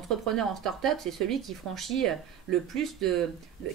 l'entrepreneur en start-up, c'est celui qui franchit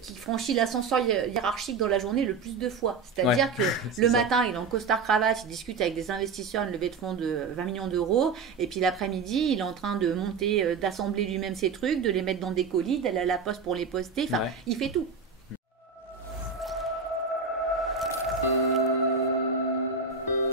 qui franchit l'ascenseur hiérarchique dans la journée le plus de fois. C'est-à-dire que le matin, il est en costard cravate, il discute avec des investisseurs, une levée de fonds de 20 millions d'euros, et puis l'après-midi, il est en train de monter, d'assembler lui-même ses trucs, de les mettre dans des colis, d'aller à la poste pour les poster. Enfin, il fait tout.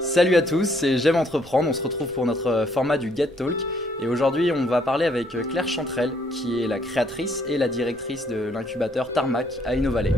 Salut à tous, c'est J'aime entreprendre, on se retrouve pour notre format du Get Talk et aujourd'hui on va parler avec Claire Chanterelle qui est la créatrice et la directrice de l'incubateur Tarmac à Innovalley.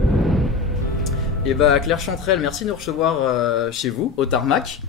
Et Claire Chanterelle, merci de nous recevoir chez vous au Tarmac.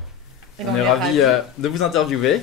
On est ravis de vous interviewer.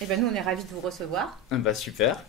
Nous on est ravis de vous recevoir. Super.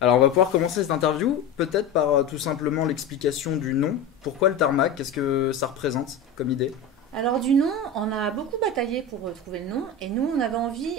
Alors on va pouvoir commencer cette interview peut-être par tout simplement l'explication du nom. Pourquoi le Tarmac? Qu'est-ce que ça représente comme idée? Alors du nom, on a beaucoup bataillé pour trouver le nom et nous on avait envie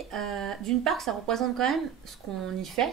d'une part que ça représente quand même ce qu'on y fait.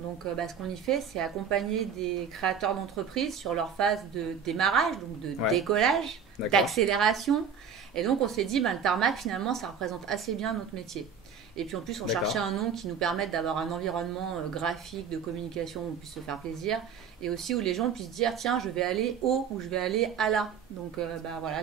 Donc ce qu'on y fait, c'est accompagner des créateurs d'entreprises sur leur phase de démarrage, donc de décollage, d'accélération. Et donc on s'est dit le Tarmac finalement ça représente assez bien notre métier. Et puis en plus on cherchait un nom qui nous permette d'avoir un environnement graphique, de communication où on puisse se faire plaisir et aussi où les gens puissent dire tiens je vais aller au ou je vais aller à la. Donc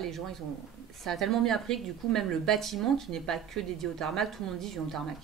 les gens ça a tellement bien pris que du coup même le bâtiment qui n'est pas que dédié au Tarmac, tout le monde dit je viens au Tarmac.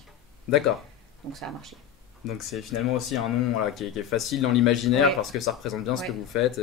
D'accord. Donc ça a marché. Donc c'est finalement aussi un nom qui est facile dans l'imaginaire parce que ça représente bien ce que vous faites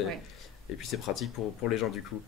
et puis c'est pratique pour les gens du coup.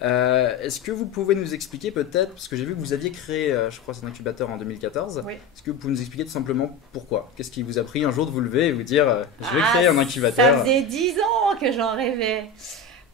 Est-ce que vous pouvez nous expliquer peut-être, parce que j'ai vu que vous aviez créé, je crois, cet incubateur en 2014. Est-ce que vous pouvez nous expliquer tout simplement pourquoi? Qu'est-ce qui vous a pris un jour de vous lever et vous dire je vais créer un incubateur? Ça faisait 10 ans que j'en rêvais.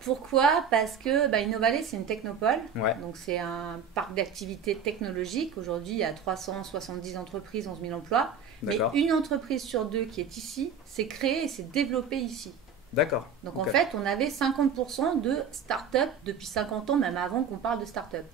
Pourquoi? Parce que Innovalley, c'est une technopole. Donc c'est un parc d'activités technologiques. Aujourd'hui, il y a 370 entreprises, 11 000 emplois. Mais une entreprise sur deux qui est ici, c'est créée et c'est développée ici. D'accord. Donc en fait, on avait 50% de start-up depuis 50 ans, même avant qu'on parle de start-up.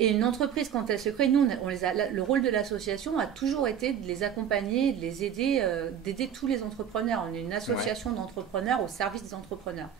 Et une entreprise, quand elle se crée, nous, le rôle de l'association a toujours été de les accompagner, de les aider, d'aider tous les entrepreneurs. On est une association d'entrepreneurs au service des entrepreneurs.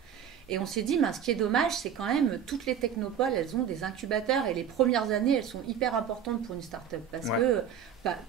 Et on s'est dit, ce qui est dommage, c'est quand même toutes les technopoles, elles ont des incubateurs et les premières années, elles sont hyper importantes pour une start-up parce que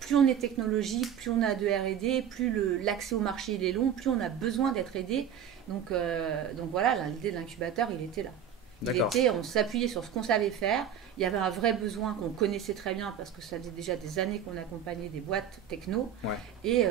plus on est technologique, plus on a de R&D, plus l'accès au marché il est long, plus on a besoin d'être aidé. Donc voilà, l'idée de l'incubateur, il était là. On s'appuyait sur ce qu'on savait faire. Il y avait un vrai besoin qu'on connaissait très bien parce que ça faisait déjà des années qu'on accompagnait des boîtes techno. Et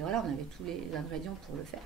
voilà, on avait tous les ingrédients pour le faire.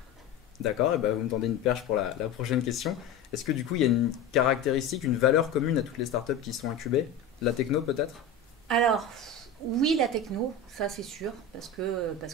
D'accord, et vous me tendez une perche pour la prochaine question. Est-ce que du coup il y a une caractéristique, une valeur commune à toutes les startups qui sont incubées? La techno peut-être? Alors oui, la techno, ça c'est sûr, parce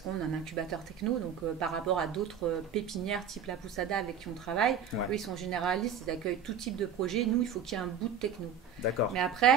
qu'on a un incubateur techno, donc par rapport à d'autres pépinières type La Poussada avec qui on travaille, eux ils sont généralistes, ils accueillent tout type de projet. Nous il faut qu'il y ait un bout de techno. D'accord. Mais après,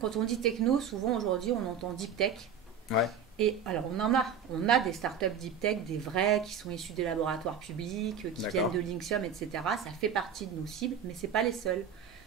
quand on dit techno, souvent aujourd'hui on entend deep tech. Et alors on a des startups deep tech, des vrais qui sont issus des laboratoires publics, qui viennent de Linxium, etc. Ça fait partie de nos cibles, mais c'est pas les seuls.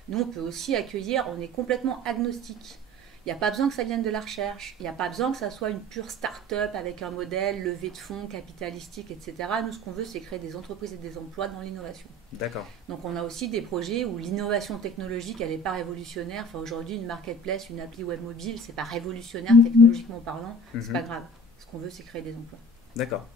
Nous on peut aussi accueillir, on est complètement agnostique. Il n'y a pas besoin que ça vienne de la recherche, il n'y a pas besoin que ça soit une pure start-up avec un modèle levé de fonds, capitalistique, etc. Nous, ce qu'on veut, c'est créer des entreprises et des emplois dans l'innovation. D'accord. Donc, on a aussi des projets où l'innovation technologique, elle n'est pas révolutionnaire. Enfin, aujourd'hui, une marketplace, une appli web mobile, c'est pas révolutionnaire technologiquement parlant, c'est pas grave. Ce qu'on veut, c'est créer des emplois. D'accord.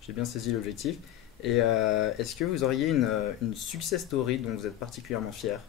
J'ai bien saisi l'objectif. Et est-ce que vous auriez une success story dont vous êtes particulièrement fier?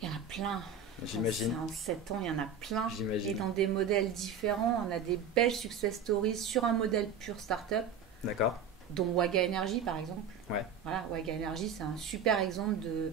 Il y en a plein. J'imagine. En 7 ans, il y en a plein. J'imagine. Et dans des modèles différents, on a des belles success stories sur un modèle pure start-up. D'accord. Dont Waga Energy, par exemple. Voilà, Waga Energy, c'est un super exemple de...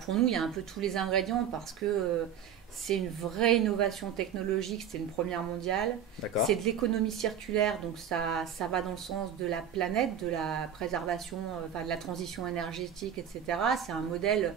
pour nous, il y a un peu tous les ingrédients parce que c'est une vraie innovation technologique, c'est une première mondiale. C'est de l'économie circulaire, donc ça va dans le sens de la planète, de la préservation, de la transition énergétique, etc. C'est un modèle,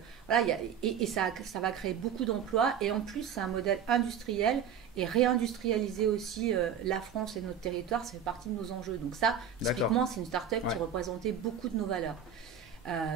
et ça va créer beaucoup d'emplois. Et en plus, c'est un modèle industriel et réindustrialiser aussi la France et notre territoire, c'est partie de nos enjeux. Donc ça, typiquement, c'est une start-up qui représentait beaucoup de nos valeurs.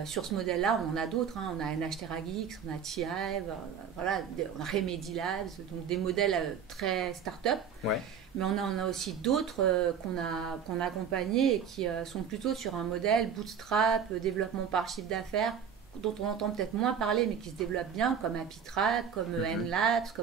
Sur ce modèle-là, on en a d'autres. On a NH TerraGeeks, on a TIve, on a Remedy Labs, donc des modèles très start-up. Mais on a aussi d'autres qu'on a accompagnés et qui sont plutôt sur un modèle bootstrap, développement par chiffre d'affaires, dont on entend peut-être moins parler, mais qui se développent bien, comme Apitrack, comme Nlabs,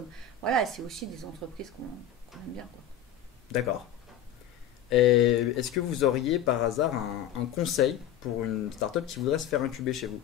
c'est aussi des entreprises qu'on aime bien. D'accord. Est-ce que vous auriez par hasard un conseil pour une startup qui voudrait se faire incuber chez vous?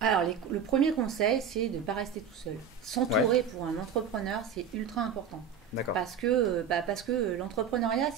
Alors, le premier conseil, c'est de ne pas rester tout seul. S'entourer pour un entrepreneur, c'est ultra important. D'accord. Parce que l'entrepreneuriat,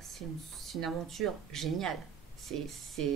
c'est une aventure géniale.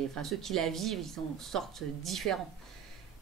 Enfin, ceux qui la vivent, ils en sortent différents.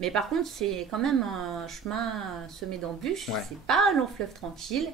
Mais par contre, c'est quand même un chemin semé d'embûches. Ouais. C'est pas un long fleuve tranquille.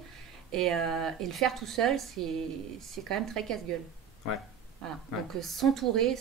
Et le faire tout seul, c'est quand même très casse-gueule. Ouais. Voilà. Ouais. Donc, s'entourer.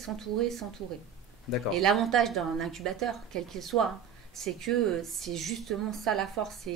D'accord. Et l'avantage d'un incubateur, quel qu'il soit, hein, c'est que c'est justement ça la force.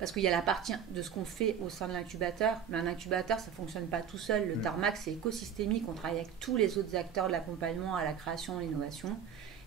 Parce qu'il y a la partie de ce qu'on fait au sein de l'incubateur, mais un incubateur, ça ne fonctionne pas tout seul. Le Tarmac, c'est écosystémique, on travaille avec tous les autres acteurs de l'accompagnement à la création et l'innovation.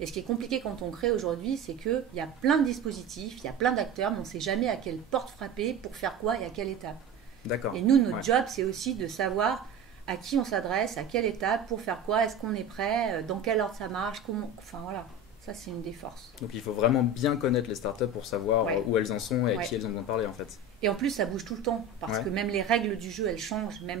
Et ce qui est compliqué quand on crée aujourd'hui, c'est qu'il y a plein de dispositifs, il y a plein d'acteurs, mais on ne sait jamais à quelle porte frapper, pour faire quoi et à quelle étape. D'accord. Et nous, notre job, c'est aussi de savoir à qui on s'adresse, à quelle étape, pour faire quoi, est-ce qu'on est prêt, dans quel ordre ça marche, comment... Enfin voilà. Ça, c'est une des forces. Donc il faut vraiment bien connaître les startups pour savoir où elles en sont et à Ouais. qui elles ont besoin de parler en fait. Et en plus, ça bouge tout le temps, parce que même les règles du jeu, elles changent, même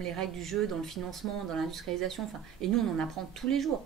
les règles du jeu dans le financement, dans l'industrialisation, et nous, on en apprend tous les jours.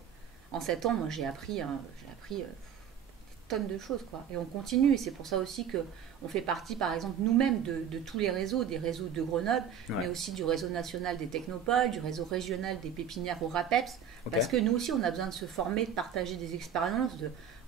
En 7 ans, moi, j'ai appris des tonnes de choses, quoi. Et on continue, et c'est pour ça aussi qu'on fait partie, par exemple, nous-mêmes, de tous les réseaux, des réseaux de Grenoble, mais aussi du réseau national des technopoles, du réseau régional des pépinières au RAPEPS, parce que nous aussi, on a besoin de se former, de partager des expériences,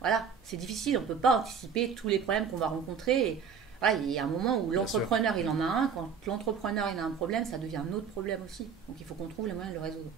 Voilà, c'est difficile, on ne peut pas anticiper tous les problèmes qu'on va rencontrer. Et voilà, il y a un moment où l'entrepreneur, il en a un. Quand l'entrepreneur, il a un problème, ça devient un autre problème aussi. Donc, il faut qu'on trouve les moyens de le résoudre.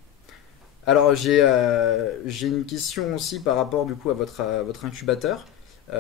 Alors, j'ai une question aussi par rapport du coup à votre incubateur.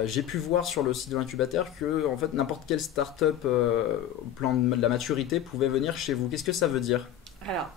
J'ai pu voir sur le site de l'incubateur que en fait, n'importe quelle start-up au plan de la maturité pouvait venir chez vous. Qu'est-ce que ça veut dire? Alors,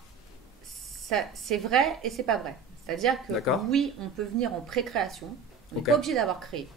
c'est vrai et c'est pas vrai. C'est-à-dire que oui, on peut venir en pré-création. On n'est pas obligé d'avoir créé.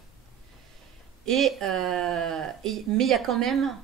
Mais il y a quand même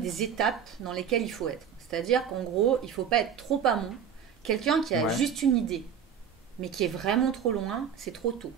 des étapes dans lesquelles il faut être. C'est-à-dire qu'en gros, il ne faut pas être trop amont. Quelqu'un qui a juste une idée, mais qui est vraiment trop loin, c'est trop tôt.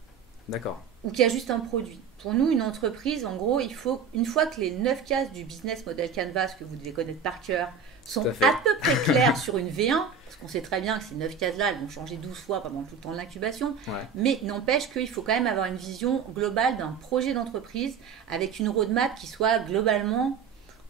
D'accord. Ou qui a juste un produit. Pour nous, une entreprise, en gros, il faut, une fois que les 9 cases du business model Canvas, que vous devez connaître par cœur, sont à peu près claires sur une V1, parce qu'on sait très bien que ces 9 cases-là, elles vont changer 12 fois pendant tout le temps de l'incubation, mais n'empêche qu'il faut quand même avoir une vision globale d'un projet d'entreprise avec une roadmap qui soit globalement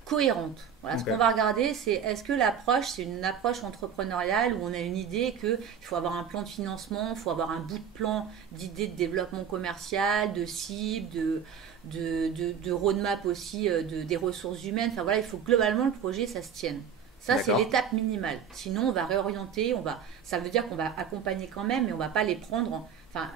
cohérente. Voilà, ce qu'on va regarder, c'est est-ce que l'approche, c'est une approche entrepreneuriale où on a une idée qu'il faut avoir un plan de financement, il faut avoir un bout de plan d'idée de développement commercial, de cible, de roadmap aussi, des ressources humaines. Enfin voilà, il faut que globalement le projet, ça se tienne. Ça, c'est l'étape minimale. Sinon, on va réorienter, ça veut dire qu'on va accompagner quand même, mais on ne va pas les prendre,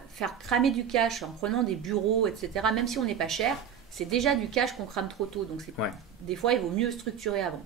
faire cramer du cash en prenant des bureaux, etc. Même si on n'est pas cher, c'est déjà du cash qu'on crame trop tôt. Donc, des fois, il vaut mieux structurer avant.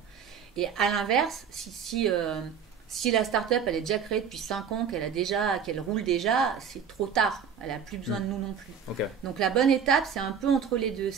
Et à l'inverse, si la start-up elle est déjà créée depuis 5 ans, qu'elle roule déjà, c'est trop tard. Elle n'a plus besoin de nous non plus. Donc, la bonne étape, c'est un peu entre les deux.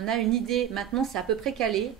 On a une idée, maintenant, c'est à peu près calé.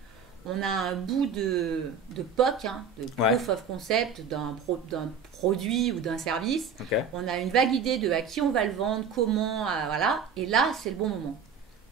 On a un bout de POC, de Proof of Concept, d'un produit ou d'un service. On a une vague idée de à qui on va le vendre, comment, voilà. Et là, c'est le bon moment.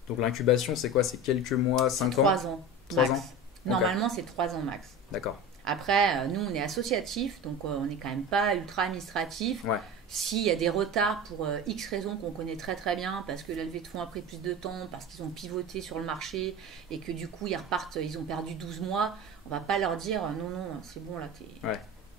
Donc l'incubation, c'est quoi? C'est quelques mois, 5 ans? 3 ans. 3 ans. Normalement, c'est 3 ans max. D'accord. Après, nous, on est associatif, donc on n'est quand même pas ultra administratif. S'il y a des retards pour X raisons qu'on connaît très très bien, parce que la levée de fonds a pris plus de temps, parce qu'ils ont pivoté sur le marché et que du coup, ils ont perdu 12 mois, on va pas leur dire non, c'est bon, là,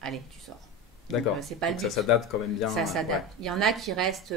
allez, tu sors. D'accord. C'est pas le but. Ça s'adapte quand même bien. Ça s'adapte. Il y en a qui restent,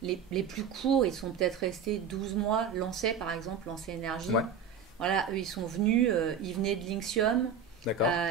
les plus courts, ils sont peut-être restés 12 mois. Lancé, par exemple, Lancé Énergie. Voilà, eux, ils sont venus, ils venaient de Linxium.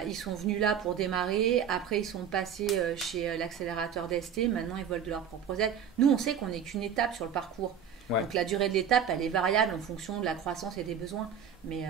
Ils sont venus là pour démarrer. Après, ils sont passés chez l'accélérateur d'ST. Maintenant, ils volent de leur propre aile. Nous, on sait qu'on n'est qu'une étape sur le parcours. Donc, la durée de l'étape, elle est variable en fonction de la croissance et des besoins. Mais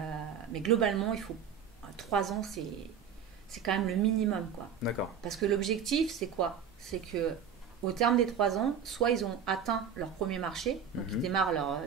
globalement, il faut 3 ans, c'est quand même le minimum, quoi. Parce que l'objectif, c'est quoi? C'est que au terme des 3 ans, soit ils ont atteint leur premier marché, donc ils démarrent leur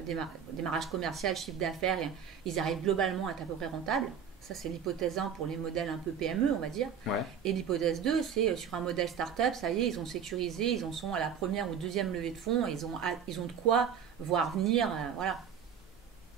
démarrage commercial, chiffre d'affaires, et ils arrivent globalement à être à peu près rentables. Ça, c'est l'hypothèse 1 pour les modèles un peu PME, on va dire. Et l'hypothèse 2, c'est sur un modèle start-up, ça y est, ils ont sécurisé, ils en sont à la première ou deuxième levée de fonds, ils ont de quoi voir venir, voilà.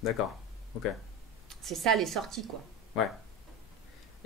D'accord, ok. C'est ça les sorties, quoi.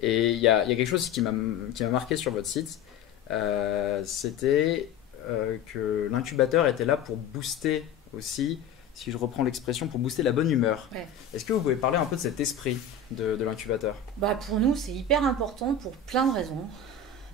Et il y a quelque chose qui m'a marqué sur votre site, c'était que l'incubateur était là pour booster aussi, si je reprends l'expression, pour booster la bonne humeur. Ouais. Est-ce que vous pouvez parler un peu de cet esprit de l'incubateur? Pour nous, c'est hyper important pour plein de raisons.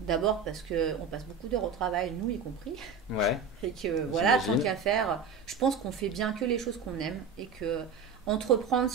D'abord parce qu'on passe beaucoup d'heures au travail, nous y compris. Ouais. Et que voilà, tant qu'à faire, je pense qu'on fait bien que les choses qu'on aime. Et que entreprendre,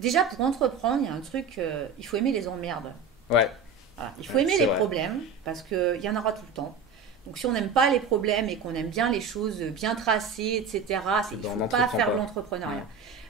déjà pour entreprendre, il y a un truc, il faut aimer les emmerdes. Ouais. Voilà. Il faut aimer les problèmes, parce qu'il y en aura tout le temps. Donc si on n'aime pas les problèmes et qu'on aime bien les choses bien tracées, etc., il ne faut pas faire de l'entrepreneuriat. Ouais.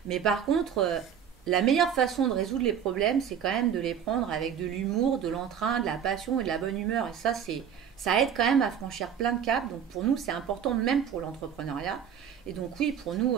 Mais par contre, la meilleure façon de résoudre les problèmes, c'est quand même de les prendre avec de l'humour, de l'entrain, de la passion et de la bonne humeur. Et ça aide quand même à franchir plein de caps. Donc pour nous, c'est important même pour l'entrepreneuriat. Et donc oui, pour nous,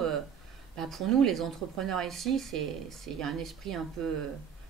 les entrepreneurs ici, il y a un esprit un peu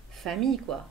famille, quoi.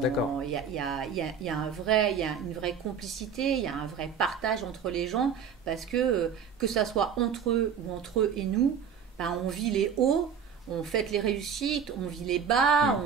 D'accord. Il y a une vraie complicité, il y a un vrai partage entre les gens, parce que ça soit entre eux ou entre eux et nous, on vit les hauts, on fête les réussites, on vit les bas,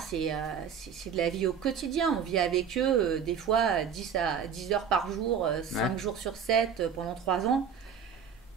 c'est de la vie au quotidien. On vit avec eux des fois 10 heures par jour, 5 jours sur 7 pendant 3 ans.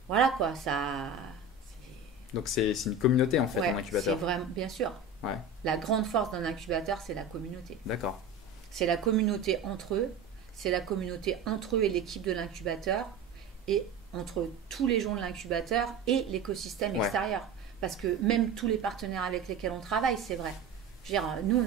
Voilà quoi, ça... Donc c'est une communauté en fait, un incubateur. C'est vraiment, bien sûr. Ouais. La grande force d'un incubateur, c'est la communauté. D'accord. C'est la communauté entre eux, c'est la communauté entre eux et l'équipe de l'incubateur, et entre tous les gens de l'incubateur et l'écosystème extérieur. Parce que même tous les partenaires avec lesquels on travaille, c'est vrai. Je veux dire, nous,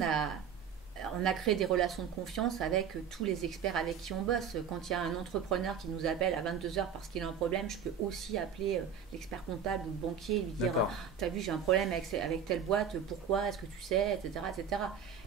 on a créé des relations de confiance avec tous les experts avec qui on bosse. Quand il y a un entrepreneur qui nous appelle à 22h parce qu'il a un problème, je peux aussi appeler l'expert comptable ou le banquier et lui dire « T'as vu, j'ai un problème avec telle boîte, pourquoi, est-ce que tu sais, etc. etc. »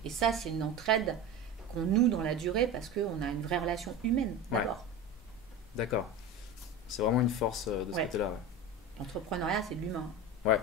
Et ça, c'est une entraide qu'on noue dans la durée parce qu'on a une vraie relation humaine d'abord. D'accord. C'est vraiment une force de ce côté-là. Ouais. L'entrepreneuriat, c'est de l'humain. Ouais,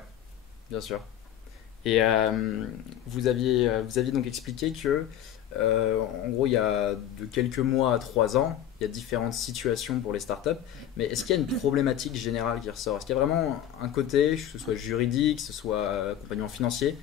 bien sûr. Et vous aviez donc expliqué que, en gros, il y a de quelques mois à 3 ans, il y a différentes situations pour les startups. Mais est-ce qu'il y a une problématique générale qui ressort? Est-ce qu'il y a vraiment un côté, que ce soit juridique, que ce soit accompagnement financier,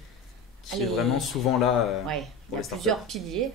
qui est vraiment souvent là pour les startups? Il y a plusieurs piliers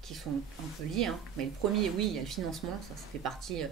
qui sont un peu liés. Mais le premier, oui, il y a le financement. Ça fait partie...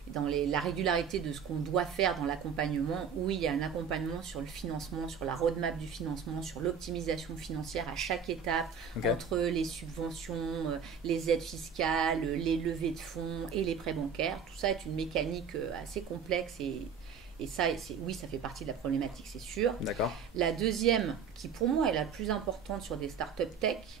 dans la régularité de ce qu'on doit faire dans l'accompagnement, oui, il y a un accompagnement sur le financement, sur la roadmap du financement, sur l'optimisation financière à chaque étape, entre les subventions, les aides fiscales, les levées de fonds et les prêts bancaires. Tout ça est une mécanique assez complexe et ça, oui, ça fait partie de la problématique, c'est sûr. D'accord. La deuxième, qui pour moi est la plus importante sur des startups tech,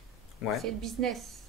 c'est le business.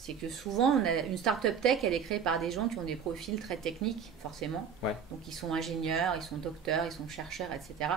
C'est que souvent, une start-up tech, elle est créée par des gens qui ont des profils très techniques, forcément. Donc, ils sont ingénieurs, ils sont docteurs, ils sont chercheurs, etc.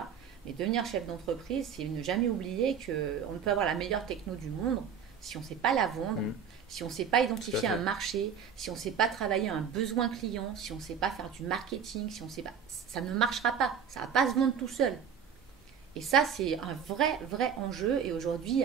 Mais devenir chef d'entreprise, c'est ne jamais oublier qu'on peut avoir la meilleure techno du monde. Si on ne sait pas la vendre, si on ne sait pas identifier un marché, si on ne sait pas travailler un besoin client, si on ne sait pas faire du marketing, si on sait pas, ça ne marchera pas. Ça ne va pas se vendre tout seul. Et ça, c'est un vrai enjeu. Et aujourd'hui,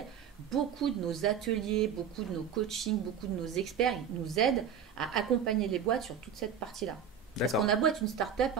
beaucoup de nos ateliers, beaucoup de nos coachings, beaucoup de nos experts nous aident à accompagner les boîtes sur toute cette partie-là. Parce qu'on a beau être une start-up,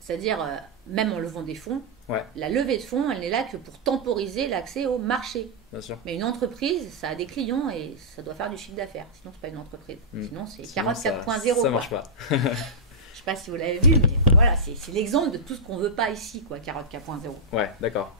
c'est-à-dire même en levant des fonds, la levée de fonds, elle n'est là que pour temporiser l'accès au marché. Bien sûr. Mais une entreprise, ça a des clients et ça doit faire du chiffre d'affaires. Sinon, c'est pas une entreprise. Sinon, c'est Carotte 4.0. Ça marche pas. Je sais pas si vous l'avez vu, mais voilà, c'est l'exemple de tout ce qu'on veut pas ici, quoi, Carotte 4.0. Ouais, d'accord.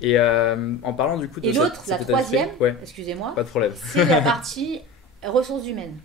Et en parlant du coup de la troisième, excusez-moi, pas de problème. C'est la partie ressources humaines.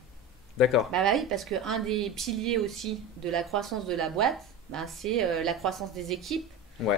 D'accord. Oui, parce qu'un des piliers aussi de la croissance de la boîte, c'est la croissance des équipes.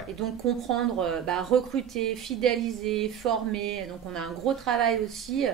Et donc comprendre, recruter, fidéliser, former. Donc on a un gros travail aussi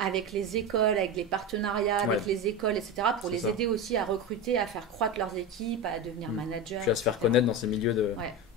avec les écoles, avec les partenariats, avec les écoles, etc. pour les aider aussi à recruter, à faire croître leurs équipes, à devenir managers. Puis à se faire connaître dans ces milieux de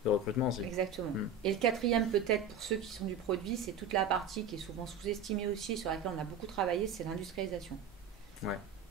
recrutement aussi. Exactement. Et le quatrième, peut-être pour ceux qui sont du produit, c'est toute la partie qui est souvent sous-estimée aussi, sur laquelle on a beaucoup travaillé, c'est l'industrialisation.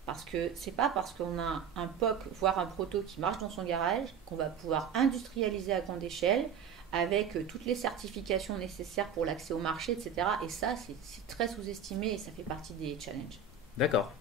Parce que c'est pas parce qu'on a un POC, voire un proto qui marche dans son garage, qu'on va pouvoir industrialiser à grande échelle, avec toutes les certifications nécessaires pour l'accès au marché, etc. Et ça, c'est très sous-estimé et ça fait partie des challenges. D'accord.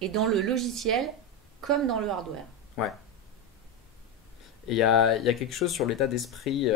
Et dans le logiciel, comme dans le hardware. Et il y a quelque chose sur l'état d'esprit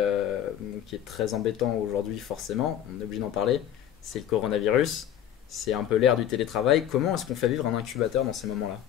qui est très embêtant aujourd'hui, forcément, on est obligé d'en parler, c'est le coronavirus, c'est un peu l'ère du télétravail. Comment est-ce qu'on fait vivre un incubateur dans ces moments-là?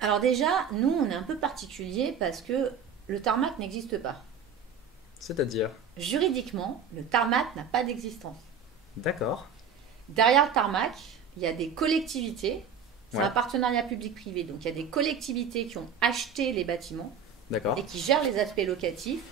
Alors déjà, nous, on est un peu particulier parce que le tarmac n'existe pas. C'est-à-dire? Juridiquement, le tarmac n'a pas d'existence. D'accord. Derrière le tarmac, il y a des collectivités. C'est un partenariat public-privé. Donc, il y a des collectivités qui ont acheté les bâtiments et qui gèrent les aspects locatifs.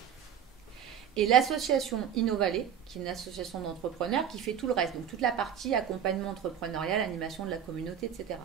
Et l'association Innovalet, qui est une association d'entrepreneurs, qui fait tout le reste. Donc, toute la partie accompagnement entrepreneurial, animation de la communauté, etc.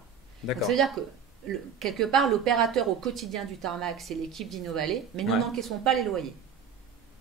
Donc, ça veut dire que, quelque part, l'opérateur au quotidien du tarmac, c'est l'équipe d'Innovalet, mais nous n'encaissons pas les loyers.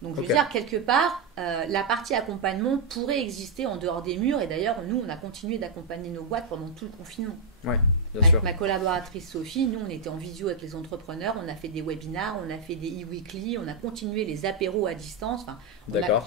Donc, je veux dire, quelque part, la partie accompagnement pourrait exister en dehors des murs. Et d'ailleurs, nous, on a continué d'accompagner nos boîtes pendant tout le confinement. Oui, bien sûr. Avec ma collaboratrice Sophie, nous, on était en visio avec les entrepreneurs. On a fait des webinars, on a fait des e-weekly, on a continué les apéros à distance. Enfin,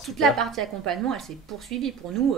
toute la partie accompagnement, elle s'est poursuivie. Pour nous,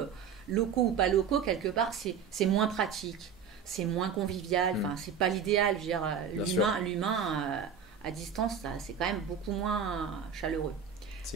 locaux ou pas locaux, quelque part, c'est moins pratique. C'est moins convivial. Enfin, c'est pas l'idéal. Je veux dire, l'humain à distance, c'est quand même beaucoup moins chaleureux.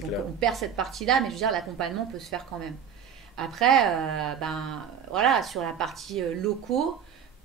Donc on perd cette partie-là, mais je veux dire, l'accompagnement peut se faire quand même. Après, sur la partie locaux,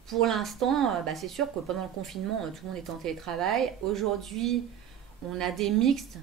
pour l'instant, c'est sûr que pendant le confinement, tout le monde est en télétravail. Aujourd'hui, on a des mixtes.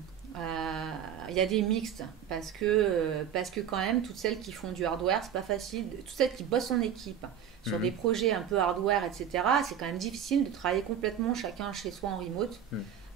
Il y a des mixtes parce que quand même, toutes celles qui font du hardware, c'est pas facile. Toutes celles qui bossent en équipe sur des projets un peu hardware, etc., c'est quand même difficile de travailler complètement chacun chez soi en remote.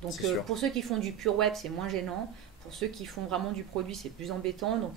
Donc pour ceux qui font du pure web, c'est moins gênant. Pour ceux qui font vraiment du produit, c'est plus embêtant. Donc,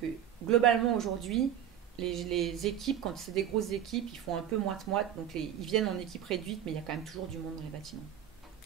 globalement, aujourd'hui, les équipes, quand c'est des grosses équipes, ils font un peu moite-moite. Donc, ils viennent en équipe réduite, mais il y a quand même toujours du monde dans les bâtiments.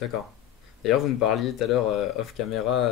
D'accord. D'ailleurs, vous me parliez tout à l'heure, off-caméra,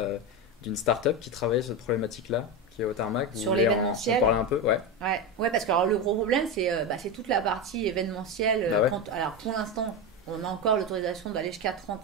d'une start-up qui travaille sur cette problématique-là, qui est au tarmac. Vous sur l'événementiel. En parler un peu? Ouais, parce que alors, le gros problème, c'est toute la partie événementielle. Alors, pour l'instant, on a encore l'autorisation d'aller jusqu'à 30.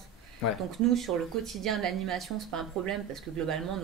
Donc nous, sur le quotidien de l'animation, c'est pas un problème parce que globalement,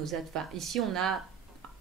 ici, on a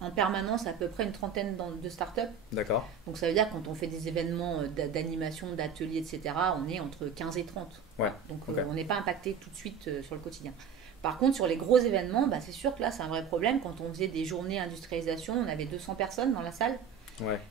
en permanence à peu près une trentaine de startups. D'accord. Donc ça veut dire quand on fait des événements d'animation, d'ateliers, etc., on est entre 15 et 30. Donc on n'est pas impacté tout de suite sur le quotidien. Par contre, sur les gros événements, c'est sûr que là, c'est un vrai problème. Quand on faisait des journées industrialisation, on avait 200 personnes dans la salle.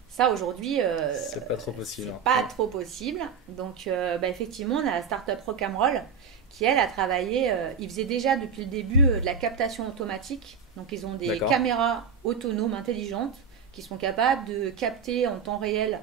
Ça, aujourd'hui, c'est pas trop possible. C'est pas trop possible. Donc, effectivement, on a la startup Rock'n'Roll qui, elle, a travaillé. Ils faisaient déjà depuis le début de la captation automatique. Donc, ils ont des caméras autonomes intelligentes qui sont capables de capter en temps réel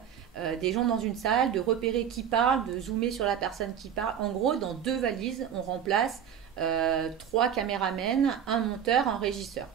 des gens dans une salle, de repérer qui parle, de zoomer sur la personne qui parle. En gros, dans 2 valises, on remplace 3 caméramens, un monteur, un régisseur.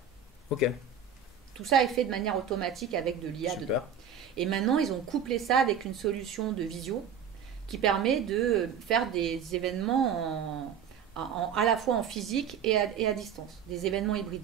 Ok. Tout ça est fait de manière automatique avec de l'IA dedans. Et maintenant, ils ont couplé ça avec une solution de visio qui permet de faire des événements à la fois en physique et à distance, des événements hybrides.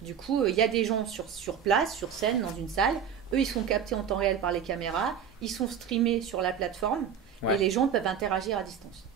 Du coup, il y a des gens sur place, sur scène, dans une salle. Eux, ils sont captés en temps réel par les caméras. Ils sont streamés sur la plateforme et les gens peuvent interagir à distance.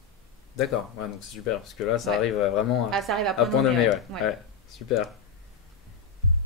D'accord, donc c'est super parce que là, ça arrive vraiment ça arrive à point nommé. Super.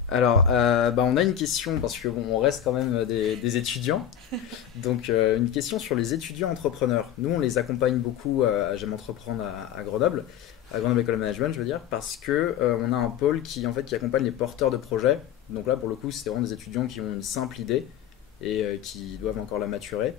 Alors, on a une question parce qu'on reste quand même des étudiants. Donc, une question sur les étudiants entrepreneurs. Nous, on les accompagne beaucoup à J'aime entreprendre à Grenoble École de Management, je veux dire, parce que on a un pôle qui accompagne les porteurs de projets. Donc là, pour le coup, c'est vraiment des étudiants qui ont une simple idée et qui doivent encore la maturer.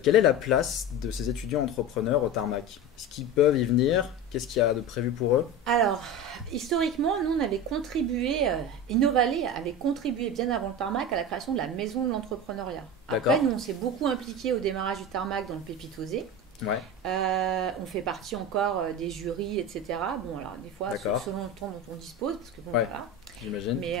Quelle est la place de ces étudiants entrepreneurs au tarmac? Est-ce qu'ils peuvent y venir? Qu'est-ce qu'il y a de prévu pour eux? Alors, historiquement, nous, on avait contribué, Innovalet avait contribué bien avant le tarmac à la création de la maison de l'entrepreneuriat. Après, nous, on s'est beaucoup impliqué au démarrage du tarmac dans le Pépitosé. On fait partie encore des jurys, etc. Bon, alors, des fois, selon le temps dont on dispose, parce que voilà. J'imagine. Mais...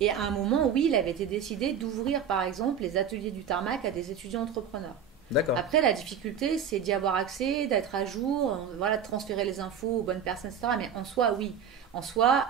Et à un moment, oui, il avait été décidé d'ouvrir, par exemple, les ateliers du tarmac à des étudiants entrepreneurs. D'accord. Après, la difficulté, c'est d'y avoir accès, d'être à jour, de transférer les infos aux bonnes personnes, etc. Mais en soi, oui. En soi,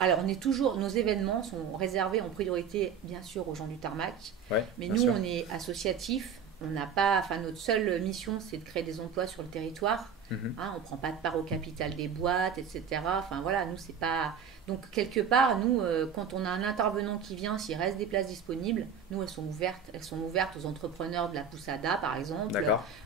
alors nos événements sont réservés en priorité, bien sûr, aux gens du tarmac. Mais nous, on est associatifs. On n'a pas, notre seule mission, c'est de créer des emplois sur le territoire. On ne prend pas de part au capital des boîtes, etc. Nous, c'est pas... Donc, quelque part, nous, quand on a un intervenant qui vient, s'il reste des places disponibles, nous, elles sont ouvertes aux entrepreneurs de la Poussada, par exemple.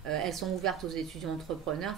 Elles sont ouvertes aux étudiants entrepreneurs.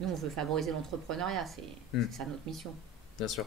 Nous, on veut favoriser l'entrepreneuriat. C'est ça notre mission. Bien sûr.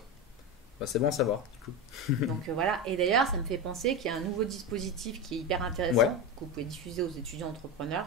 Bah, c'est bon à savoir, du coup. Donc voilà, et d'ailleurs ça me fait penser qu'il y a un nouveau dispositif qui est hyper intéressant, que vous pouvez diffuser aux étudiants entrepreneurs,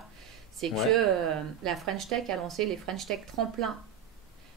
c'est que la French Tech a lancé les French Tech Tremplin.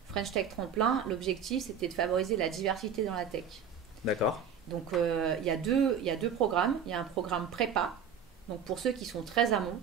French Tech Tremplin, l'objectif c'était de favoriser la diversité dans la tech. D'accord. Donc il y a deux programmes, il y a un programme prépa, donc pour ceux qui sont très amont.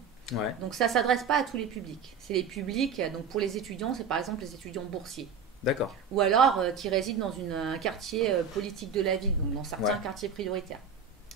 Donc ça ne s'adresse pas à tous les publics, c'est les publics, donc pour les étudiants, c'est par exemple les étudiants boursiers. D'accord. Ou alors qui résident dans un quartier politique de la ville, donc dans certains quartiers prioritaires.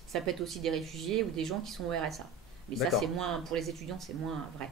Ça peut être aussi des réfugiés ou des gens qui sont au RSA. Mais ça, c'est moins, pour les étudiants, c'est moins vrai.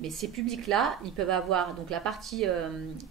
Mais ces publics-là, ils peuvent avoir, donc la partie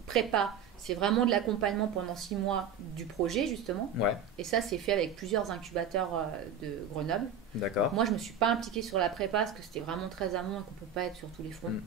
prépa, c'est vraiment de l'accompagnement pendant 6 mois du projet, justement. Et ça, c'est fait avec plusieurs incubateurs de Grenoble. D'accord. Moi, je ne me suis pas impliquée sur la prépa parce que c'était vraiment très amont et qu'on ne peut pas être sur tous les fronts.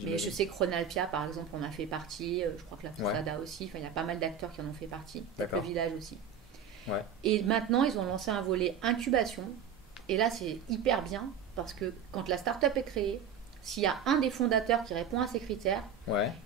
Mais je sais que Ronalpia, par exemple, en a fait partie. Je crois que la Foussada aussi. Enfin, il y a pas mal d'acteurs qui en ont fait partie. Le village aussi. Et maintenant, ils ont lancé un volet incubation. Et là, c'est hyper bien parce que quand la start-up est créée, s'il y a un des fondateurs qui répond à ces critères,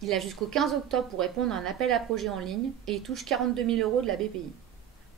il a jusqu'au 15 octobre pour répondre à un appel à projet en ligne et il touche 42 000 € de la BPI.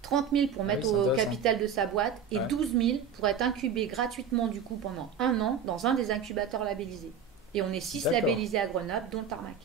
30 000 pour mettre au capital de sa boîte et 12 000 pour être incubé gratuitement du coup pendant 1 an dans un des incubateurs labellisés. Et on est 6 labellisés à Grenoble, dont le Tarmac.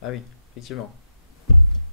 Ah oui, effectivement.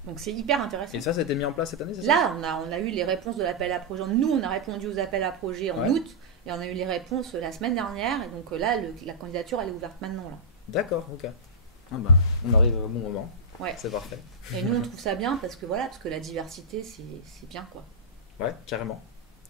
Donc c'est hyper intéressant. Et ça a été mis en place cette année, c'est ça ? Là, on a eu les réponses de l'appel à projet. Nous, on a répondu aux appels à projet en août et on a eu les réponses la semaine dernière. Et donc là, la candidature, elle est ouverte maintenant. Là. D'accord, ok. Ah bah, on arrive au bon moment. C'est parfait. Et nous, on trouve ça bien parce que la diversité, c'est bien, quoi. Ouais, carrément.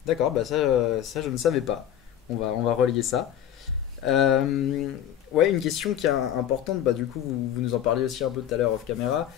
D'accord, bah ça je ne savais pas. On va relayer ça. Une question qui est importante, du coup vous nous en parliez aussi un peu tout à l'heure off caméra.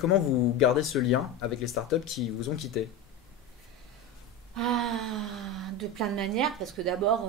Comment vous gardez ce lien avec les startups qui vous ont quitté ? De plein de manières, parce que d'abord,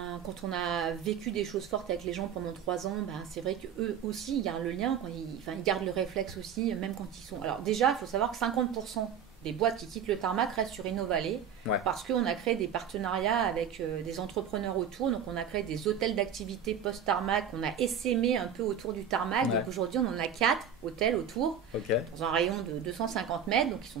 quand on a vécu des choses fortes avec les gens pendant 3 ans, c'est vrai qu'eux aussi, ils gardent le lien, ils gardent le réflexe aussi, même quand ils sont... Alors déjà, il faut savoir que 50% des boîtes qui quittent le Tarmac restent sur InnoValley, parce qu'on a créé des partenariats avec des entrepreneurs autour, donc on a créé des hôtels d'activité post-Tarmac, on a essaimé un peu autour du Tarmac, donc aujourd'hui on en a 4 hôtels autour, dans un rayon de 250 mètres, donc ils sont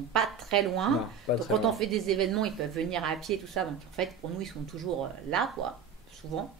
pas très loin. Donc quand on fait des événements, ils peuvent venir à pied, tout ça, donc en fait pour nous ils sont toujours là, quoi, souvent.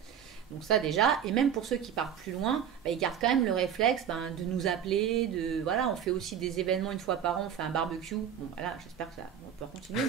Donc ça déjà, et même pour ceux qui partent plus loin, ils gardent quand même le réflexe de nous appeler, on fait aussi des événements 1 fois par an, on fait un barbecue, bon voilà, j'espère que on peut continuer,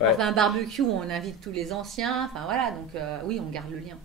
on fait un barbecue où on invite tous les anciens, enfin voilà, donc oui, on garde le lien.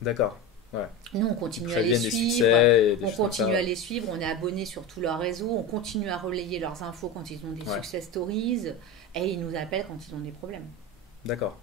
D'accord. Nous on continue à les suivre, on est abonnés sur tout leur réseau, on continue à relayer leurs infos quand ils ont des success stories, et ils nous appellent quand ils ont des problèmes. D'accord.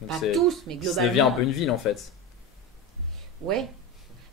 Donc pas tous, mais globalement. Ça devient un peu une ville en fait. Ouais.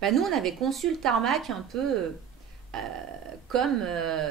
Nous, on avait conçu le Tarmac un peu comme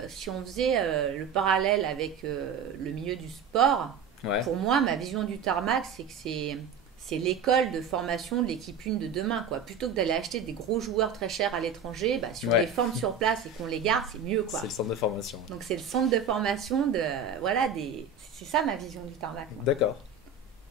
si on faisait le parallèle avec le milieu du sport. Pour moi, ma vision du Tarmac, c'est que c'est l'école de formation de l'équipe 1 de demain, quoi. Plutôt que d'aller acheter des gros joueurs très chers à l'étranger, si on les forme sur place et qu'on les garde, c'est mieux, quoi. C'est le centre de formation. Donc c'est le centre de formation c'est ça ma vision du Tarmac. D'accord.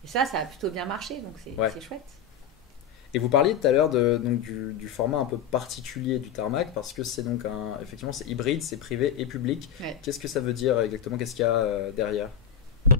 Et ça a plutôt bien marché, donc c'est chouette. Et vous parliez tout à l'heure du format un peu particulier du Tarmac, parce que c'est donc effectivement c'est hybride, c'est privé et public. Qu'est-ce que ça veut dire exactement ? Qu'est-ce qu'il y a derrière ?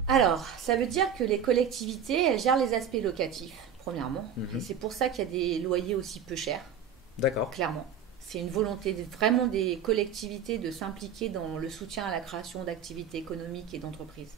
Alors, ça veut dire que les collectivités, elles gèrent les aspects locatifs, premièrement. Et c'est pour ça qu'il y a des loyers aussi peu chers. D'accord. Clairement. C'est une volonté vraiment des collectivités de s'impliquer dans le soutien à la création d'activités économiques et d'entreprises.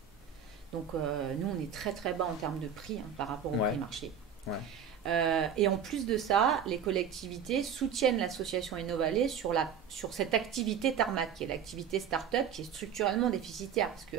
Donc nous, on est très très bas en termes de prix par rapport au prix marché. Et en plus de ça, les collectivités soutiennent l'association InnoValley sur cette activité Tarmac, qui est l'activité start-up, qui est structurellement déficitaire. Parce que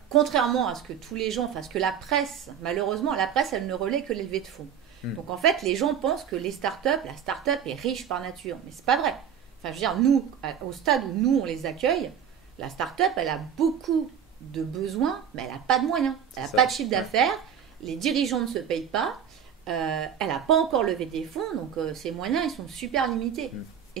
contrairement à ce que tous les gens, ce que la presse, malheureusement, la presse, elle ne relaie que les levées de fonds. Donc en fait, les gens pensent que la start-up est riche par nature. Mais c'est pas vrai. Enfin, je veux dire, nous, au stade où nous, on les accueille, la start-up, elle a beaucoup de besoins, mais elle n'a pas de moyens. Elle n'a pas de chiffre d'affaires. Les dirigeants ne se payent pas. Elle n'a pas encore levé des fonds, donc ses moyens, ils sont super limités. Et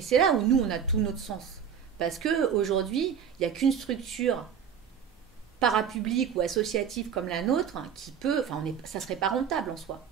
c'est là où nous, on a tout notre sens. Parce qu'aujourd'hui, il n'y a qu'une structure parapublique ou associative comme la nôtre qui peut... ça ne serait pas rentable en soi.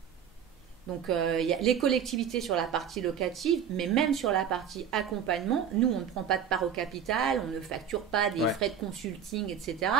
Donc, il y a les collectivités sur la partie locative, mais même sur la partie accompagnement, nous, on ne prend pas de part au capital, on ne facture pas des frais de consulting, etc.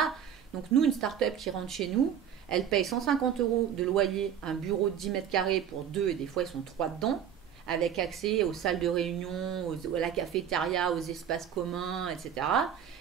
Donc, nous, une start-up qui rentre chez nous, elle paye 150 € de loyer, un bureau de 10 mètres carrés pour 2, et des fois, ils sont 3 dedans, avec accès aux salles de réunion, à la cafétéria, aux espaces communs, etc.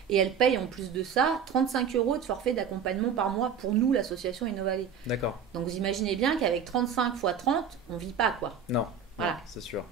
Et elle paye en plus de ça 35 € de forfait d'accompagnement par mois pour nous, l'association Innovallée. D'accord. Donc vous imaginez bien qu'avec 35 x 30, on ne vit pas, quoi. Non, voilà. Non, c'est sûr.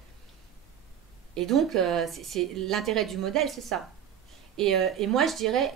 Et donc, c'est l'intérêt du modèle, c'est ça. Et moi, je dirais,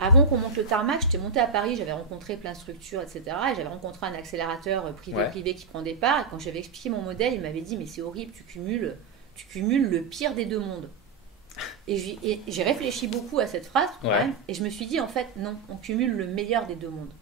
avant qu'on monte le Tarmac, j'étais montée à Paris, j'avais rencontré plein de structures, etc. Et j'avais rencontré un accélérateur privé qui prend des parts. Et quand j'avais expliqué mon modèle, il m'avait dit, mais c'est horrible, tu cumules le pire des deux mondes. Et j'ai réfléchi beaucoup à cette phrase, quand même, et je me suis dit, en fait, non, on cumule le meilleur des deux mondes.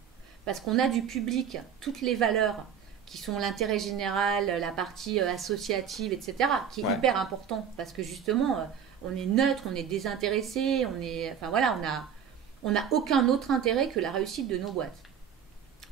Parce qu'on a du public, toutes les valeurs qui sont l'intérêt général, la partie associative, etc., qui est hyper important. Parce que justement, on est neutre, on est désintéressé, on n'a aucun autre intérêt que la réussite de nos boîtes.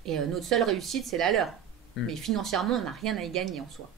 Et notre seule réussite, c'est la leur. Mais financièrement, on n'a rien à y gagner en soi.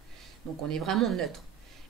Donc on est vraiment neutre.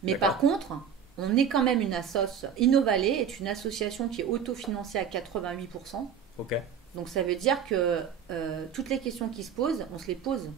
Mais par contre, on est quand même une assoce. Innovallée est une association qui est autofinancée à 88%. Ok. Donc ça veut dire que toutes les questions qui se posent, on se les pose.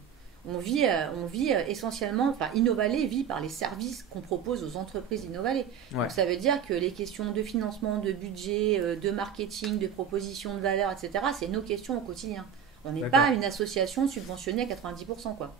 On vit essentiellement, enfin Innovallée vit par les services qu'on propose aux entreprises Innovallée. Donc ça veut dire que les questions de financement, de budget, de marketing, de proposition de valeur, etc., c'est nos questions au quotidien. On n'est pas une association subventionnée à 90%, quoi.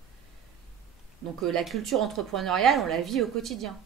Donc la culture entrepreneuriale, on la vit au quotidien.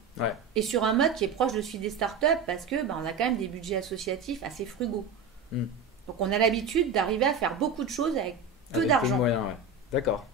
Et sur un mode qui est proche de celui des startups, parce que on a quand même des budgets associatifs assez frugaux. Donc on a l'habitude d'arriver à faire beaucoup de choses avec peu d'argent. Peu de moyens, D'accord.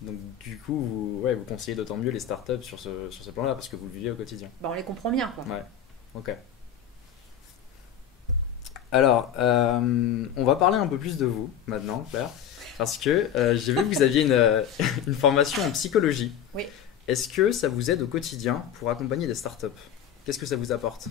Donc du coup, vous conseillez d'autant mieux les startups sur ce plan-là, parce que vous le vivez au quotidien. On les comprend bien, quoi. Ok. Alors, on va parler un peu plus de vous maintenant, Claire, parce que j'ai vu que vous aviez une formation en psychologie. Oui. Est-ce que ça vous aide au quotidien pour accompagner des startups ? Qu'est-ce que ça vous apporte ?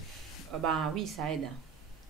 Oui, ça aide.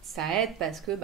Ça aide parce que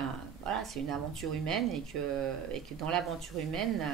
c'est une aventure humaine et que dans l'aventure humaine,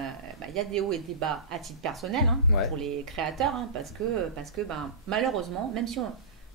y a des hauts et des bas à titre personnel pour les créateurs, parce que malheureusement,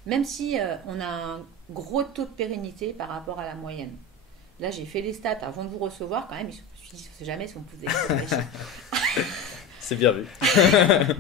même si on a un gros taux de pérennité par rapport à la moyenne. Là, j'ai fait les stats avant de vous recevoir quand même. Je me suis dit, je ne sais jamais si on peut vous C'est bien vu.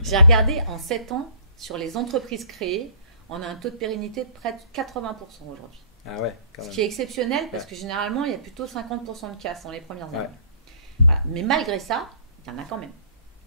J'ai regardé en 7 ans sur les entreprises créées, on a un taux de pérennité de près de 80% aujourd'hui. Ah ouais, quand même. Ce qui est exceptionnel parce que généralement, il y a plutôt 50% de casse dans les premières années. Voilà. Mais malgré ça, il y en a quand même.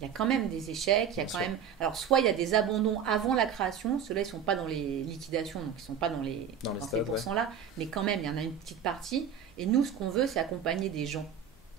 Il y a quand même des échecs, il y a quand même... Alors, soit il y a des abandons avant la création, ceux-là, ils ne sont pas dans les liquidations, donc ils ne sont pas dans ces pourcents-là, mais quand même, il y en a une petite partie. Et nous, ce qu'on veut, c'est accompagner des gens.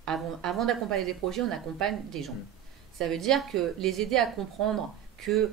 Avant d'accompagner des projets, on accompagne des gens. Ça veut dire que les aider à comprendre que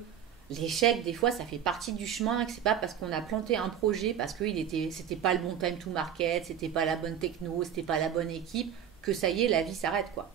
l'échec, des fois, ça fait partie du chemin, que c'est pas parce qu'on a planté un projet, parce que c'était pas le bon time to market, c'était pas la bonne techno, c'était pas la bonne équipe, que ça y est, la vie s'arrête, quoi.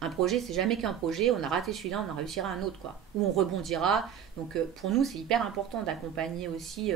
Un projet, c'est jamais qu'un projet, on a raté celui-là, on en réussira un autre, quoi. Ou on rebondira. Donc, pour nous, c'est hyper important d'accompagner aussi,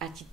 à titre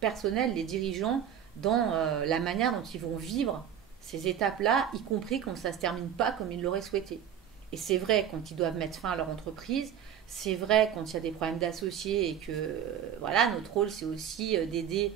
personnel, les dirigeants dans la manière dont ils vont vivre ces étapes-là, y compris quand ça se termine pas comme ils l'auraient souhaité. Et c'est vrai quand ils doivent mettre fin à leur entreprise, c'est vrai quand il y a des problèmes d'associés et que notre rôle c'est aussi d'aider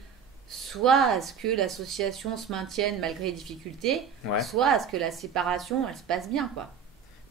soit à ce que l'association se maintienne malgré les difficultés, soit à ce que la séparation elle se passe bien, quoi.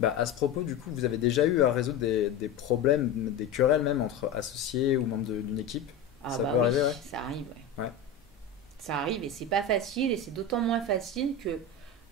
À ce propos, du coup, vous avez déjà eu à résoudre des problèmes, des querelles même entre associés ou membres d'une équipe ? Ça peut arriver, ça arrive, ça arrive et c'est pas facile et c'est d'autant moins facile que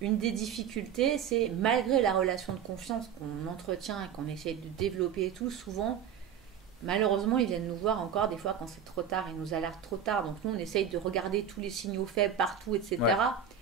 une des difficultés, c'est malgré la relation de confiance qu'on entretient et qu'on essaie de développer et tout, souvent, malheureusement, ils viennent nous voir encore des fois quand c'est trop tard, ils nous alertent trop tard. Donc nous, on essaye de regarder tous les signaux faibles partout, etc.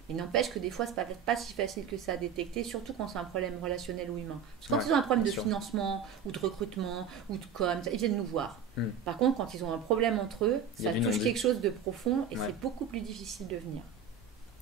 Mais n'empêche que des fois, c'est peut-être pas si facile que ça à détecter, surtout quand c'est un problème relationnel ou humain. Parce que quand ils ont un problème de financement ou de recrutement ou de com, ils viennent nous voir. Par contre, quand ils ont un problème entre eux, ça touche quelque chose de profond et c'est beaucoup plus difficile de venir.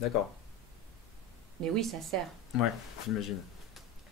D'accord. Mais oui, ça sert. Ouais, j'imagine.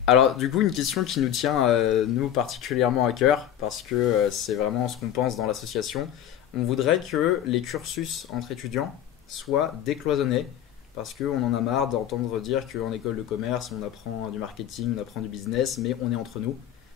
Alors, du coup, une question qui nous tient, nous, particulièrement à cœur, parce que c'est vraiment ce qu'on pense dans l'association. On voudrait que les cursus entre étudiants soient décloisonnés, parce qu'on en a marre d'entendre dire qu'en école de commerce, on apprend du marketing, on apprend du business, mais on est entre nous.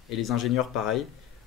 et les ingénieurs pareil.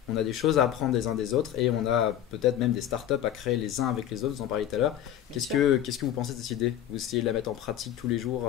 On a des choses à apprendre des uns des autres et on a peut-être même des startups à créer les uns avec les autres, vous en parliez tout à l'heure. Qu'est-ce que vous pensez de cette idée? Vous essayez de la mettre en pratique tous les jours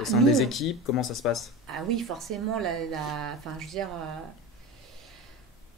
au sein des équipes? Comment ça se passe? Ah oui, forcément, enfin, je veux dire,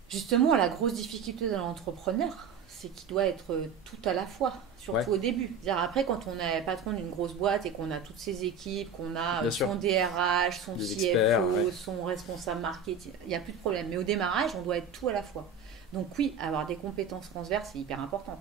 justement, la grosse difficulté de l'entrepreneur, c'est qu'il doit être tout à la fois, surtout au début. C'est-à-dire après, quand on est patron d'une grosse boîte et qu'on a toutes ses équipes, qu'on a son DRH, son CFO, son responsable marketing, il n'y a plus de problème. Mais au démarrage, on doit être tout à la fois. Donc oui, avoir des compétences transverses, c'est hyper important.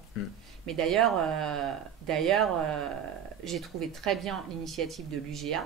Mais d'ailleurs, j'ai trouvé très bien l'initiative de l'UGA,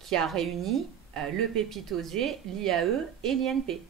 qui a réuni le Pépitosé, l'IAE et l'INP.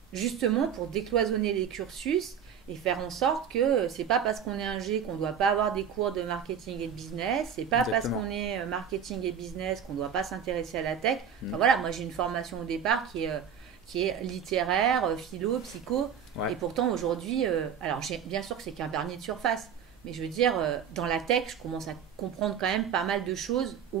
Justement pour décloisonner les cursus et faire en sorte que c'est pas parce qu'on est un G qu'on doit pas avoir des cours de marketing et de business, c'est pas parce qu'on est marketing et business qu'on doit pas s'intéresser à la tech. Enfin, voilà, moi j'ai une formation au départ qui est littéraire, philo, psycho, et pourtant aujourd'hui, alors bien sûr que c'est qu'un vernis de surface, mais je veux dire, dans la tech, je commence à comprendre quand même pas mal de choses, au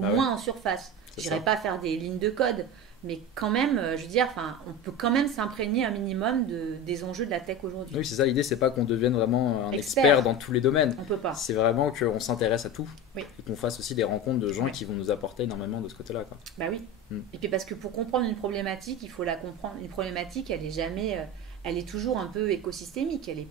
moins en surface. Je n'irai pas faire des lignes de code, mais quand même, je veux dire, on peut quand même s'imprégner un minimum des enjeux de la tech aujourd'hui. Oui, c'est ça, l'idée, c'est pas qu'on devienne vraiment un expert dans tous les domaines. On peut pas. C'est vraiment qu'on s'intéresse à tout et qu'on fasse aussi des rencontres de gens qui vont nous apporter énormément de ce côté-là, quoi. Bah oui. Et puis parce que pour comprendre une problématique, il faut la comprendre. Une problématique, elle est jamais, elle est toujours un peu écosystémique. Elle est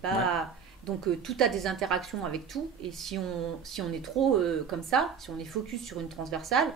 pas. Donc tout a des interactions avec tout. Et si on est trop comme ça, si on est focus sur une transversale,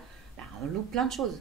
on loupe plein de choses.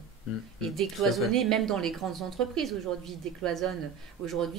Et décloisonner, même dans les grandes entreprises aujourd'hui,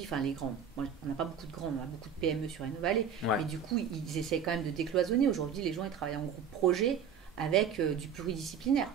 enfin les grandes, on n'a pas beaucoup de grandes, on a beaucoup de PME sur Innovalley, mais du coup ils essaient quand même de décloisonner. Aujourd'hui les gens ils travaillent en groupe projet avec du pluridisciplinaire.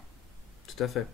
Tout à fait.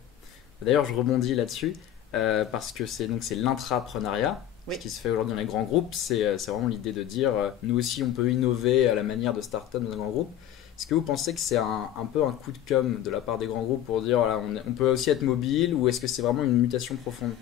D'ailleurs je rebondis là-dessus parce que c'est l'intrapreneuriat. Ce qui se fait aujourd'hui dans les grands groupes, c'est vraiment l'idée de dire nous aussi on peut innover à la manière de start-up dans un grand groupe. Est-ce que vous pensez que c'est un peu un coup de com' de la part des grands groupes pour dire voilà, on peut aussi être mobile, ou est-ce que c'est vraiment une mutation profonde?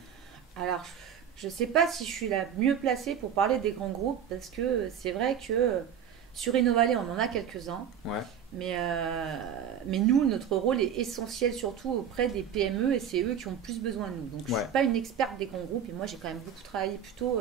Alors, je ne sais pas si je suis la mieux placée pour parler des grands groupes, parce que c'est vrai que sur Innovalley, on en a quelques-uns. Mais nous, notre rôle est essentiel surtout auprès des PME et c'est eux qui ont plus besoin de nous. Donc, je ne suis pas une experte des grands groupes et moi, j'ai quand même beaucoup travaillé plutôt...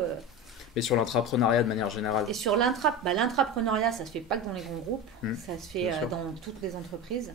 Mais sur l'entrepreneuriat de manière générale. Et sur l'intrapreneuriat, ça ne se fait pas que dans les grands groupes, ça se fait dans toutes les entreprises.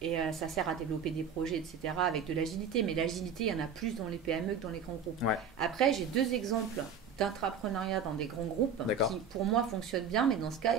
Et ça sert à développer des projets, etc., avec de l'agilité. Mais l'agilité, il y en a plus dans les PME que dans les grands groupes. Après, j'ai 2 exemples d'intrapreneuriat dans des grands groupes qui, pour moi, fonctionnent bien. Mais dans ce cas,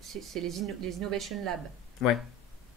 c'est les Innovation Labs.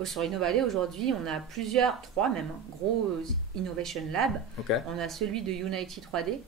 Sur Innovalley, aujourd'hui, on a 3 même, gros Innovation Labs. On a celui de Unity 3D.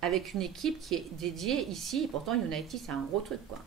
Avec une équipe qui est dédiée ici, pourtant Unity c'est un gros truc, quoi.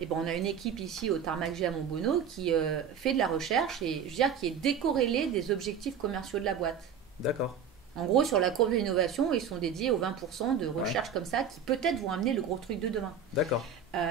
Et on a une équipe ici au Tarmac G à Montbonneau qui fait de la recherche et je veux dire qui est décorrélée des objectifs commerciaux de la boîte. D'accord. En gros, sur la courbe de l'innovation, ils sont dédiés aux 20% de recherche comme ça qui peut-être vont amener le gros truc de demain. D'accord.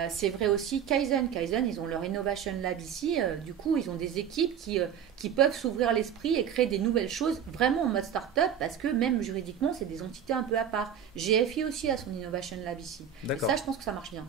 C'est vrai aussi Kaizen, ils ont leur Innovation Lab ici. Du coup, ils ont des équipes qui peuvent s'ouvrir l'esprit et créer des nouvelles choses vraiment en mode start-up parce que même juridiquement, c'est des entités un peu à part. GFI aussi a son Innovation Lab ici. Et ça, je pense que ça marche bien.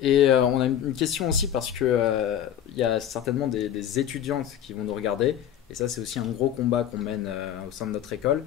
Et on a une question aussi parce que y a certainement des étudiantes qui vont nous regarder. Et ça, c'est aussi un gros combat qu'on mène au sein de notre école.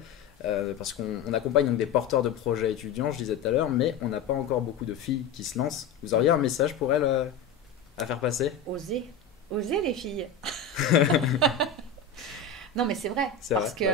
Parce qu'on accompagne donc des porteurs de projets étudiants, je disais tout à l'heure, mais on n'a pas encore beaucoup de filles qui se lancent. Vous auriez un message pour elles à faire passer? Osez les filles. Non mais c'est vrai, parce que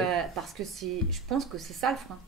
je pense que c'est ça le frein.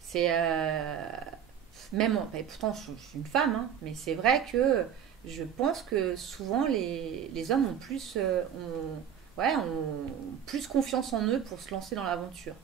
C'est même pourtant je suis une femme, hein, mais c'est vrai que je pense que souvent les hommes ont plus plus confiance en eux pour se lancer dans l'aventure.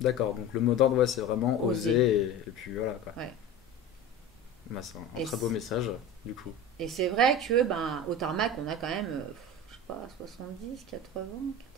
D'accord, donc le mot d'ordre, c'est vraiment oser et puis voilà, quoi. C'est un très beau message, du coup. Et c'est vrai que au Tarmac, on a quand même, je sais pas, 70, 80,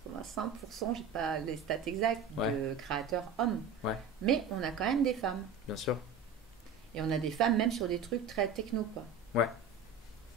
85%, j'ai pas les stats exacts, de créateurs hommes. Mais on a quand même des femmes. Bien sûr. Et on a des femmes même sur des trucs très techno, quoi.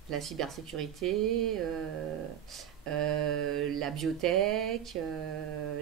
La cybersécurité, la biotech,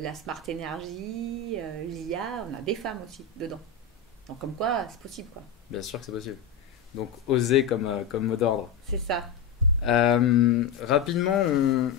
la smart energy, l'IA, on a des femmes aussi dedans. Donc comme quoi, c'est possible, quoi. Bien sûr que c'est possible. Donc oser comme mot d'ordre. C'est ça. Rapidement,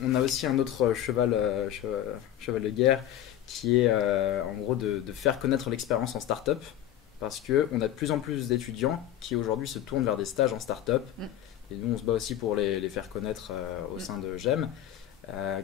on a aussi un autre cheval de guerre qui est en gros de faire connaître l'expérience en start-up, parce qu'on a de plus en plus d'étudiants qui aujourd'hui se tournent vers des stages en start-up. Et nous, on se bat aussi pour les faire connaître au sein de GEM.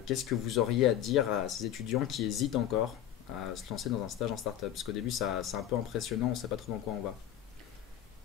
Qu'est-ce que vous auriez à dire à ces étudiants qui hésitent encore à se lancer dans un stage en start-up? Parce qu'au début, c'est un peu impressionnant, on ne sait pas trop dans quoi on va.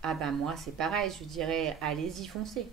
Ah ben moi, c'est pareil, je dirais, allez-y, foncez.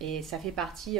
Et ça fait partie,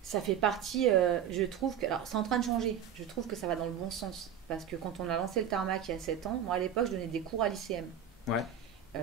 je trouve que... Alors, c'est en train de changer, je trouve que ça va dans le bon sens. Parce que quand on a lancé le Tarmac il y a 7 ans, moi à l'époque, je donnais des cours à l'ICM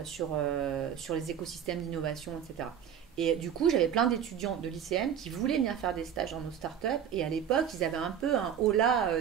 sur les écosystèmes d'innovation, etc. Et du coup, j'avais plein d'étudiants de l'ICM qui voulaient venir faire des stages dans nos startups. Et à l'époque, ils avaient un peu un holà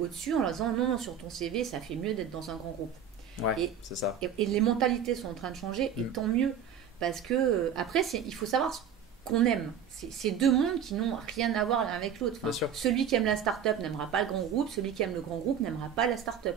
au-dessus en leur disant non, sur ton CV, ça fait mieux d'être dans un grand groupe. Ouais, c'est ça. Et les mentalités sont en train de changer, et tant mieux. Parce que, après, il faut savoir ce qu'on aime. C'est deux mondes qui n'ont rien à voir l'un avec l'autre. Enfin, celui qui aime la startup n'aimera pas le grand groupe, celui qui aime le grand groupe n'aimera pas la startup.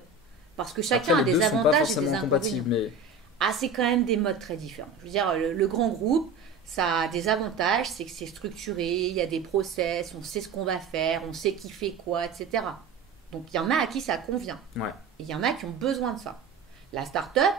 Parce que chacun a des avantages et des inconvénients. Mais... Ah, c'est quand même des modes très différents. Je veux dire, le grand groupe, ça a des avantages, c'est que c'est structuré, il y a des process, on sait ce qu'on va faire, on sait qui fait quoi, etc. Donc il y en a à qui ça convient. Ouais. Et il y en a qui ont besoin de ça. La start-up,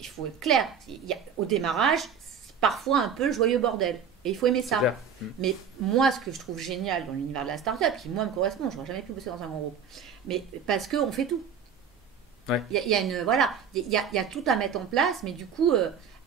il faut être clair, au démarrage, c'est parfois un peu le joyeux bordel. Et il faut aimer ça. Mais moi, ce que je trouve génial dans l'univers de la start-up, qui moi me correspond, je n'aurais jamais pu bosser dans un grand groupe, mais parce qu'on fait tout. Ouais. Il y a tout à mettre en place, mais du coup,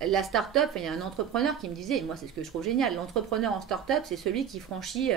la start-up, il y a un entrepreneur qui me disait, et moi c'est ce que je trouve génial, l'entrepreneur en start-up, c'est celui qui franchit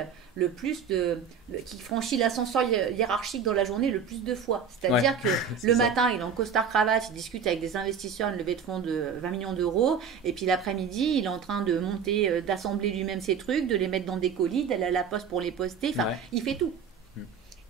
qui franchit l'ascenseur hiérarchique dans la journée le plus de fois. C'est-à-dire que le matin, il est en costard-cravate, il discute avec des investisseurs, une levée de fonds de 20 millions d'euros, et puis l'après-midi, il est en train de monter, d'assembler lui-même ses trucs, de les mettre dans des colis, d'aller à la poste pour les poster, il fait tout.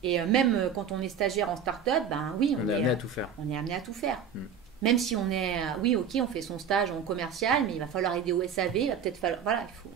Et même quand on est stagiaire en start-up, ben oui, on est amené à tout faire. On est amené à tout faire. Même si on est, on fait son stage en commercial, mais il va falloir aider au SAV, il va peut-être falloir, il faut.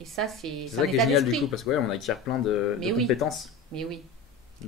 Et ça, c'est ça qui est génial du coup, parce que on acquiert plein de compétences. Mais oui.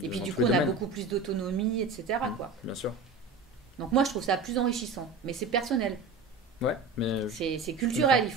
Et puis du coup, on a beaucoup plus d'autonomie, etc. Quoi. Bien sûr. Donc moi, je trouve ça plus enrichissant, mais c'est personnel. Ouais, mais c'est culturel.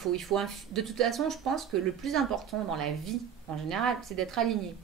De toute façon, je pense que le plus important dans la vie, en général, c'est d'être aligné.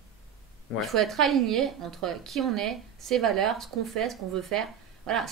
Il faut être aligné entre qui on est, ses valeurs, ce qu'on fait, ce qu'on veut faire. Voilà,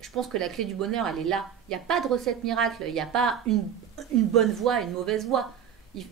je pense que la clé du bonheur, elle est là. Il n'y a pas de recette miracle, il n'y a pas une bonne voie et une mauvaise voie. Il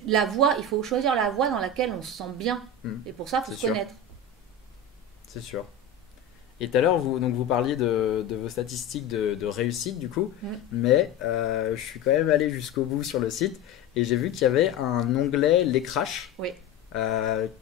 faut choisir la voie dans laquelle on se sent bien. Et pour ça, il faut se connaître. C'est sûr. Et tout à l'heure, vous parliez de vos statistiques de réussite, du coup. Mais je suis quand même allé jusqu'au bout sur le site et j'ai vu qu'il y avait un onglet « Les crashs ». Oui.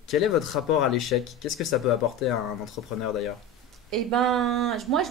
Quel est votre rapport à l'échec? Qu'est-ce que ça peut apporter à un entrepreneur d'ailleurs? Eh ben, moi je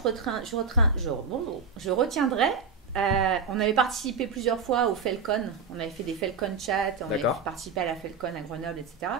retiendrai. On avait participé plusieurs fois au Felcon. On avait fait des Felcon chats, on avait participé à la Felcon à Grenoble, etc.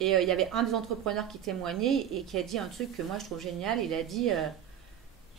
Et il y avait un des entrepreneurs qui témoignait et qui a dit un truc que moi je trouve génial. Il a dit,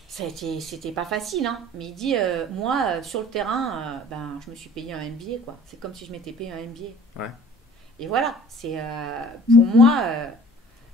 c'était pas facile, hein, mais il dit, moi sur le terrain, je me suis payé un MBA, quoi. C'est comme si je m'étais payé un MBA. Ouais. Et voilà, c'est pour moi,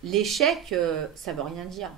l'échec, ça veut rien dire.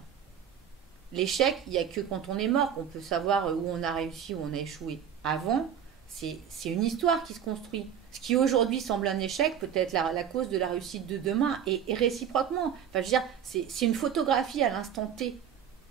L'échec, il n'y a que quand on est mort qu'on peut savoir où on a réussi, où on a échoué. Avant, c'est une histoire qui se construit. Ce qui aujourd'hui semble un échec peut être la cause de la réussite de demain, et réciproquement. Enfin, je veux dire, c'est une photographie à l'instant T.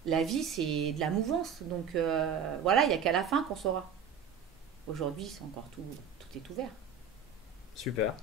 La vie, c'est de la mouvance. Donc voilà, il n'y a qu'à la fin qu'on saura. Aujourd'hui, c'est encore tout est ouvert. Super.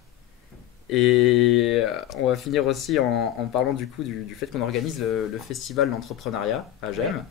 Et on va finir aussi en parlant du coup du fait qu'on organise le festival de l'entrepreneuriat à GEM. Ouais.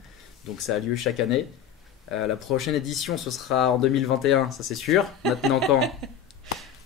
Donc ça a lieu chaque année. La prochaine édition, ce sera en 2021, ça c'est sûr. Maintenant quand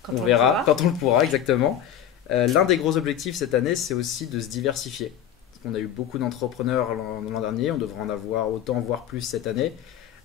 on verra, quand on le pourra, exactement. L'un des gros objectifs cette année, c'est aussi de se diversifier. Parce qu'on a eu beaucoup d'entrepreneurs l'an dernier, on devrait en avoir autant, voire plus cette année.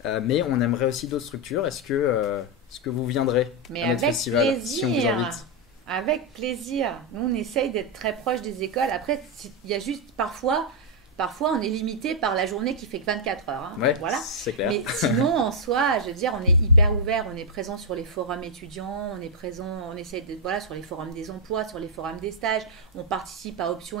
Mais on aimerait aussi d'autres structures. Est-ce que vous viendrez à notre festival si on vous invite? Avec plaisir. Nous, on essaye d'être très proche des écoles. Après, il y a juste parfois, on est limité par la journée qui fait que 24 heures. Hein. Ouais, voilà. C'est clair. Mais sinon, en soi, je veux dire, on est hyper ouvert. On est présent sur les forums étudiants. On est présent, on essaye d'être sur les forums des emplois, sur les forums des stages. On participe à Option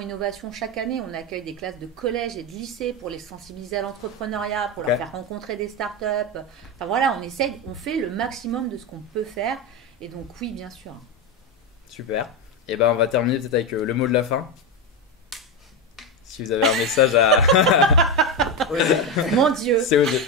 Innovation chaque année. On accueille des classes de collège et de lycée pour les sensibiliser à l'entrepreneuriat, pour leur faire rencontrer des startups. Enfin voilà, on fait le maximum de ce qu'on peut faire. Et donc oui, bien sûr. Super. Et on va terminer peut-être avec le mot de la fin. Si vous avez un message à... Mon Dieu. C'est osé.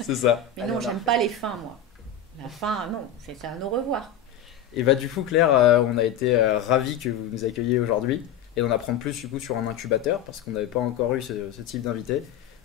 C'est ça. Mais non, j'aime pas les fins, moi. La fin, non, c'est un au revoir. Et bah du coup Claire, on a été ravis que vous nous accueilliez aujourd'hui et d'en apprendre plus du coup sur un incubateur parce qu'on n'avait pas encore eu ce type d'invité.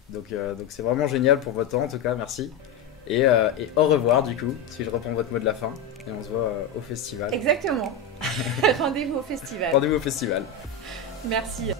Donc c'est vraiment génial pour votre temps en tout cas, merci. Et au revoir du coup, si je reprends votre mot de la fin. Et on se voit au festival. Exactement. Rendez-vous au festival. Rendez-vous au festival. Merci.